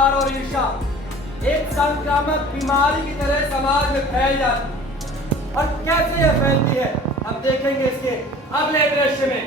अहंकार और ईर्ष्या एक संक्रामक बीमारी की तरह समाज में फैल जाती है। और कैसे यह फैलती है हम देखेंगे इसके अगले दृश्य में।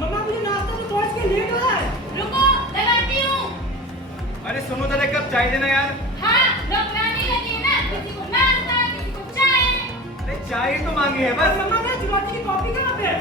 मम्मा मुझे नाश्ता तो पहुंच के लेट हो रहा है। रुको, लगाती हूँ। अरे सुनो जरा, कब चाय देना यार। हाँ, नौकरानी लगी है ना, किसी को नाश्ता, किसी को चाय। अरे चाय तो मांगी है बस। मम्मा मेरा जुगाटी की कॉपी कहाँ पे है?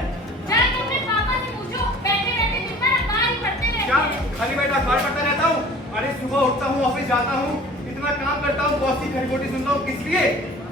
जाके अपने पापा से पूछो, बैठे-बैठे दिन भर अखबार ही पढ़ते रहते क्या हैं। खाली बैठा अखबार पढ़ता रहता हूँ? अरे सुबह उठता हूँ, ऑफिस जाता हूँ, इतना काम करता हूँ, बॉस की खरीबोटी सुनता हूँ, किस लिए?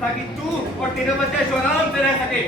ताकि तू और तेरे बच्चे आराम से रह सके।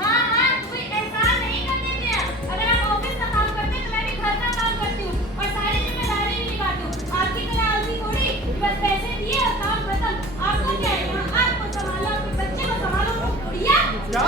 हाँ हाँ, कोई एहसान नहीं करते थे। अगर आप ऑफिस का काम करते हैं तो मैं भी घर का काम करती हूँ और सारी जिम्मेदारी भी निभाती हूँ। आपकी तरह आलसी थोड़ी, बस पैसे दिए और काम खत्म। आपको क्या है, यहाँ आपको संभालो, अपने बच्चे को संभालो, तो बुढ़िया। क्या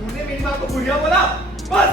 तूने मेरी बात को बुढ़िया बोला? बस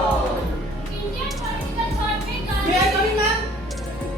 इंडियन पॉलिटिकल थॉट में गाने ये कभी मैम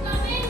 कमेंट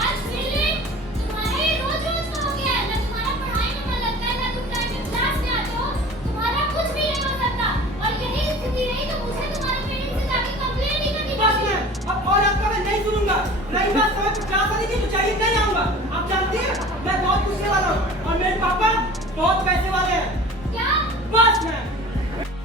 आज फीलिंग तुम्हारा ये रोज-रोज का हो गया है। ना तुम्हारा पढ़ाई में मन लगता है, ना तुम टाइम पे क्लास में आते हो। तुम्हारा कुछ भी नहीं हो सकता और यही स्थिति रही तो मुझे तुम्हारे पेरेंट्स से जाके कंप्लेंट नहीं करनी बस पड़ेगी। मैम, अब और आपका मैं नहीं सुनूंगा। नहीं बात समझ में क्लास आने की तो चाहिए नहीं आऊंगा। आप जानती हैं मैं बहुत पूछने वाला हूँ और मेरे पापा बहुत पैसे वाले हैं। क्या? बस मैम।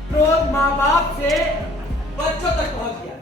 क्रोध माँ बाप से बच्चों तक पहुँच गया।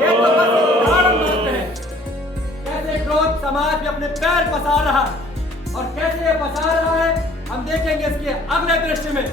ये तो बस उदाहरण मात्र है कैसे क्रोध समाज में अपने पैर पसार रहा है और कैसे ये पसार रहा है हम देखेंगे इसके अगले दृश्य में।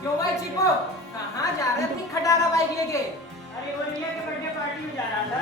क्यों भाई चिपो, कहाँ जा रहे अपनी खटारा बाइक लेके? अरे वो रिया के बर्थडे पार्टी में जा रहा था।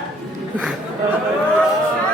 अच्छा,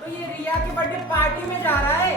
तो ये रिया के बर्थडे पार्टी में जा रहा है।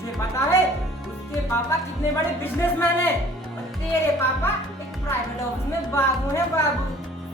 तुझे पता है उसके पापा कितने बड़े बिजनेसमैन हैं और तेरे पापा एक प्राइवेट ऑफिस में बाबू हैं। बाबू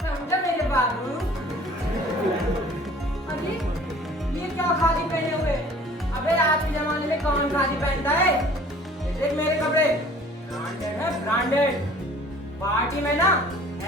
समझा मेरे बाबू। अरे ये क्या खादी पहने हुए? अबे आज के जमाने में कौन खादी पहनता है? ये देख मेरे कपड़े ब्रांडेड है, ब्रांडेड। पार्टी में ना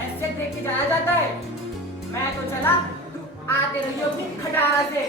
ऐसे देख के जाया जाता है। मैं तो चला, तू आते रहियो अपनी खटारा से।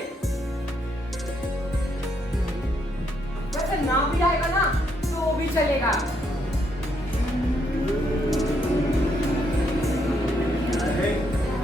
वैसे ना भी आएगा ना तो भी चलेगा।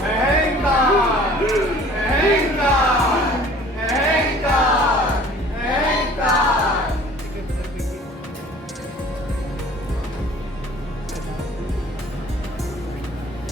अहंकार, अहंकार, अहंकार, अहंकार।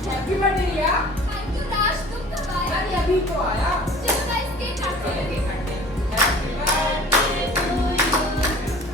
Happy birthday Riya. Thank you Raj, तुम कब आए? अरे अभी तो आया। चलो गाइस केक काटते हैं। केक काटते हैं। Happy birthday to you.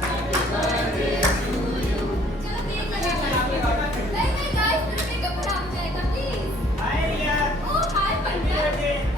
Happy birthday to you. चलो केक लगाते हैं। नहीं गाइस, मेरा मेकअप खराब हो जाएगा please. Hi Riya. Oh hi Pandit.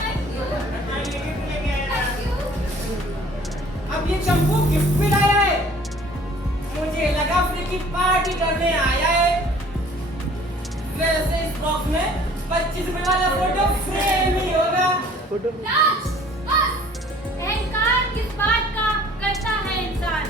Thank you. हाँ, ये गिफ्ट लेके आया था। Thank you. अब ये चंपू गिफ्ट में लाया है। मुझे लगा फ्री की पार्टी करने आया है। वैसे इस बॉक्स में 25 रुपए वाला फोटो फ्रेम ही होगा। राज, बस। अहंकार किस बात का करता है इंसान?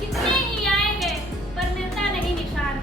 कितने ही आए हैं पर मिलता नहीं निशान।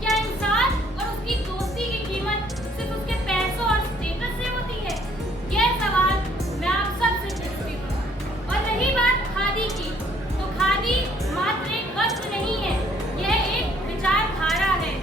क्या इंसान और उसकी दोस्ती की कीमत सिर्फ उसके पैसों और स्टेटस से होती है? यह सवाल मैं आप सबसे पूछती हूँ। और रही बात खादी की, तो खादी मात्र एक वस्त्र नहीं है, यह एक विचारधारा है।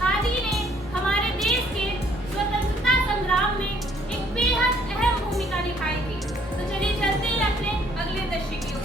खादी ने हमारे देश के स्वतंत्रता संग्राम में एक बेहद अहम भूमिका निभाई थी। तो चलिए चलते हैं अपने अगले दृश्य की ओर।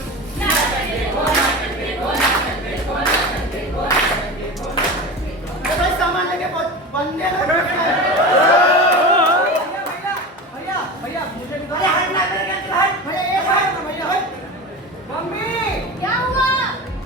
भाई सामान लेके बनने लगे। भैया भैया मुझे भी अरे हट ना मेरे अंकल, हट। भैया ये हट ना भैया, हट। मम्मी क्या हुआ?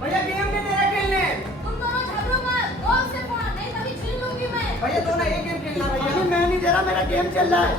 भैया गेम नहीं दे रहा खेलने। तुम दोनों झगड़ो मत, गौर से पढ़ो, नहीं तभी छीन लूंगी मैं। भैया दोनों एक गेम खेलना अभी भैया। मैं नहीं दे रहा, मेरा गेम चल रहा है।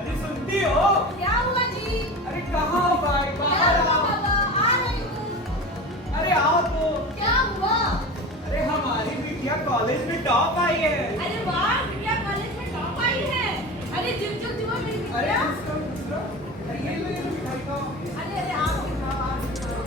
अरे सुनती हो? क्या कहाँ हो भाई? बाहर आओ। आ रही हूँ। अरे आओ तो। क्या हुआ? अरे हमारी बिटिया कॉलेज में टॉप आई है। अरे वाह, बिटिया कॉलेज में टॉप आई है। अरे जिम मेरी अरे बिटिया। दूसरा। अरे ये लो मिठाई खाओ। अरे आप दिखाओ, आप दिखाओ।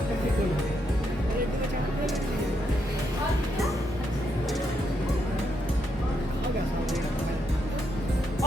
और क्या?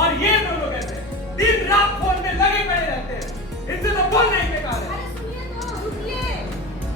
और ये दोनों कैसे दिन रात फोन में लगे पड़े रहते हैं, इनसे तो बोल नहीं बेकार है। अरे सुनिए तो, रुकिए।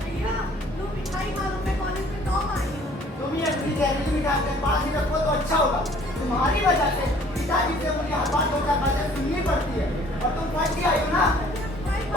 भैया लो मिठाई खा लो, मैं कॉलेज में टॉप आई हूँ। तुम ये अपनी जहरीली मिठाई के पास ही रखो तो अच्छा होगा। तुम्हारी वजह से पिताजी से मुझे हर बात धोखा खाते सुननी पड़ती है और तुम फंस ही आई हो ना।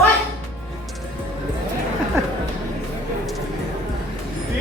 ओए!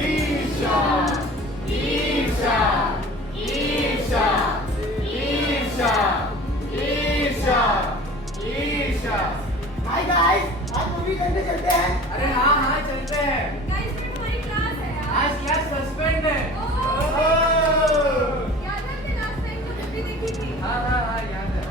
ईर्ष्या, ईर्ष्या, ईर्ष्या, ईर्ष्या, ईर्ष्या, ईर्ष्या। हाय गाइस, आज मूवी देखने चलते हैं। अरे हाँ हाँ चलते हैं। गाइस ये हमारी क्लास है यार। आज क्लास सस्पेंड है। याद है कि लास्ट टाइम तो मूवी देखी थी? हाँ हाँ हाँ याद है।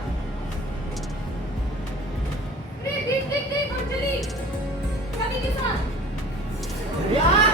अरे देख अंजलि, सभी के साथ। यार!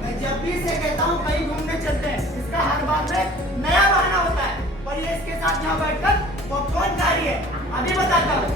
मैं जब भी इसे कहता हूँ कहीं घूमने चलते हैं, इसका हर बार में नया बहाना होता है। पर ये इसके साथ यहाँ बैठकर पॉपकॉर्न खा रही है। अभी बताता हूँ।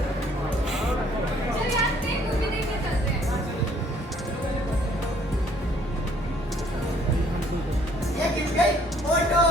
चलिए आज एक मूवी देखने चलते हैं। ये खिंच गई फोटो।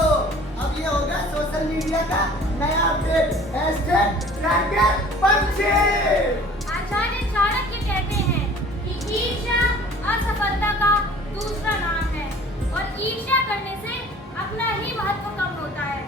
अब ये होगा सोशल मीडिया का नया अपडेट। #पंछी। आचार्य चाणक्य कहते हैं कि ईर्ष्या असफलता का दूसरा नाम है और ईर्ष्या करने से अपना ही महत्व कम होता है।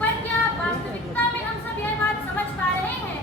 पर क्या वास्तविकता में हम सब यह बात समझ पा रहे हैं?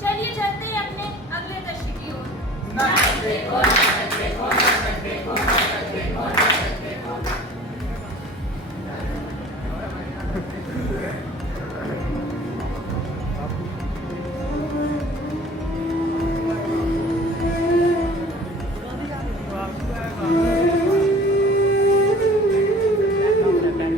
चलिए चलते हैं अपने अगले दृश्य की ओर।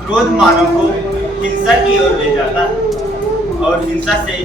क्रोध मानव को हिंसा की ओर ले जाता है और हिंसा से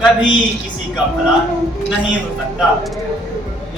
कभी किसी का भला नहीं हो सकता।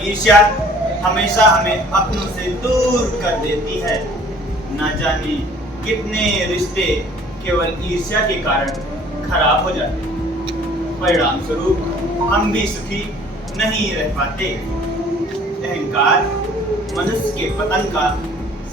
ईर्ष्या हमेशा हमें अपनों से दूर कर देती है। न जाने कितने रिश्ते केवल ईर्ष्या के कारण खराब हो जाते हैं। परिणाम स्वरूप हम भी सुखी नहीं रह पाते। अहंकार मनुष्य के पतन का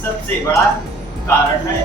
सबसे बड़ा कारण है।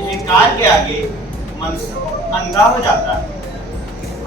अहंकार के आगे मनुष्य अंधा हो जाता है।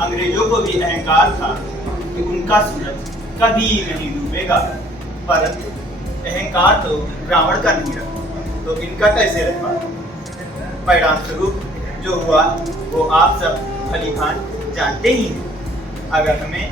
अंग्रेजों को भी अहंकार था कि उनका सूरज कभी नहीं डूबेगा, परंतु अहंकार तो रावण का नहीं रहा, तो इनका कैसे रह पाता। परिणाम स्वरूप जो हुआ वो आप सब भलीभांत जानते ही हैं। अगर हमें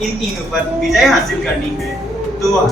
इन तीनों पर विजय हासिल करनी है तो वह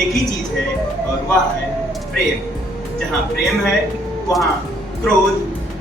एक ही चीज है और वह है प्रेम। जहाँ प्रेम है वहाँ क्रोध,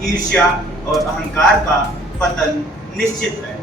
ईर्ष्या और अहंकार का पतन निश्चित है।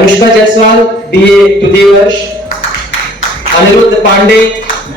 अनुष्का जायसवाल BA द्वितीय वर्ष, अनिरुद्ध पांडे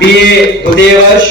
BA द्वितीय वर्ष,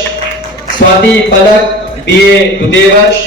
स्वाति पलक BA द्वितीय वर्ष,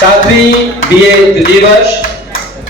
साध्वी BA द्वितीय वर्ष,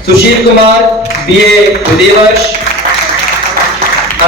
सुशील कुमार BA द्वितीय वर्ष,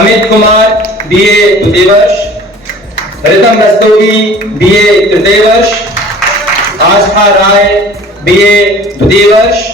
अमित कुमार BA द्वितीय वर्ष, रितम रस्तोगी BA तृतीय वर्ष, आस्था राय BA द्वितीय वर्ष,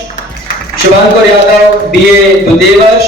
शुभांकर यादव BA द्वितीय वर्ष,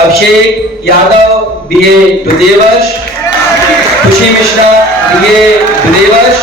अभिषेक यादव BA द्वितीय वर्ष, खुशी मिश्रा BA द्वितीय वर्ष,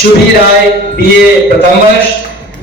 शुभी राय BA प्रथम वर्ष,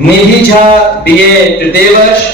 निधि झा BA तृतीय वर्ष,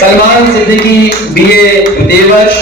सलमान सिद्दीकी BA द्वितीय वर्ष,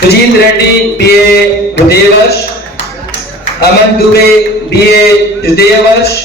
सुजीत रेड्डी BA द्वितीय वर्ष, अमन दुबे BA तृतीय वर्ष,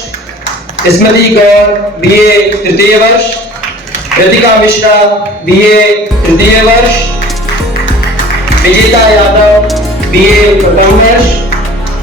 स्मृति गौर BA तृतीय वर्ष, कृतिका मिश्रा BA तृतीय वर्ष, विजेता यादव BA प्रथम वर्ष,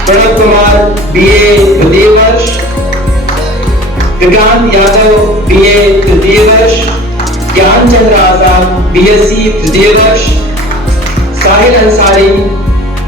प्रणव कुमार BA द्वितीय वर्ष, विज्ञान यादव BA तृतीय वर्ष, ज्ञान चंद्र आजाद BSc तृतीय वर्ष, साहिल अंसारी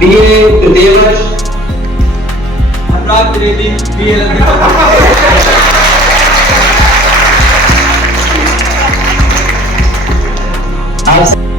BA तृतीय वर्ष, अनुराग त्रिवेदी BA आप